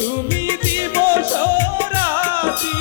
তুমি দিবস রাতি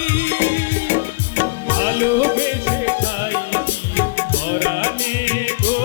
ভালোবেসে খাই দিও পরাণে গো,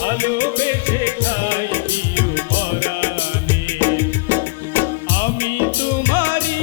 ভালোবেসে খাই দিও পরাণে। আমি তোমারি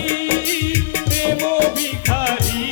প্রেম ভিখারি,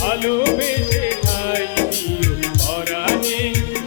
ভালোবেসে খাই দিও পরাণে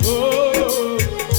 গো,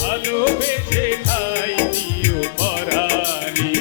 ভালোবেসে খাই দিও পরাণে।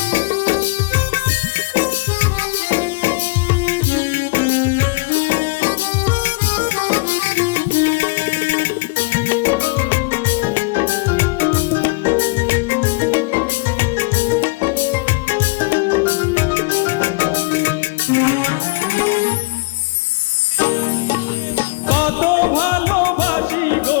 কত ভালোবাসি গো,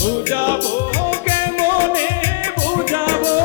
বুঝাবো কেমনে বুঝাবো।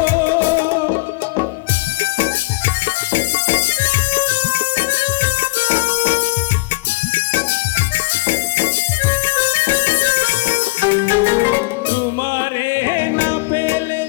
তোমারে না পেলে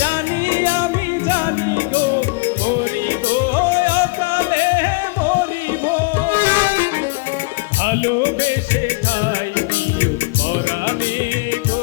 জানি আমি জানি গো, মরিব অকালে মরিব। ভালোবেসে খাই দিও পরাণে গো,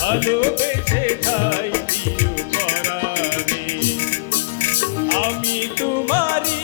ভালোবেসে খাই দিও পরাণে। আমি তোমারি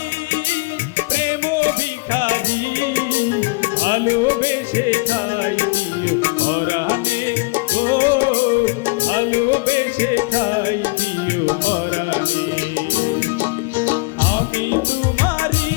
প্রেম ভিখারি, ভালোবেসে খাই দিও পরাণে গো, ভালোবেসে খাই দিও পরাণে। আমি তোমারি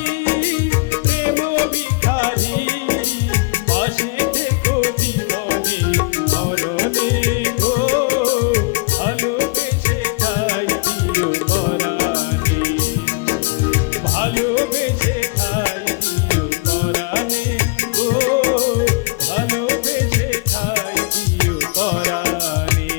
প্রেম ভিখারি, পাশে থেকো জীবনে মরণে গো, ভালোবেসে খাই দিও পরাণে, ভালোবেসে খাই দিও পরাণে গো, ভালোবেসে খাই দিও পরাণে।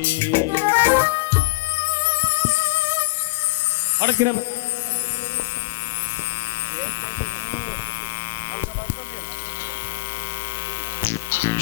আরেক দিন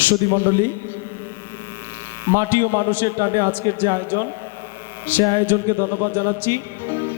সুধী মণ্ডলী, মাটি ও মানুষের টানে আজকের যে আয়োজন, সে আয়োজনকে ধন্যবাদ জানাচ্ছি।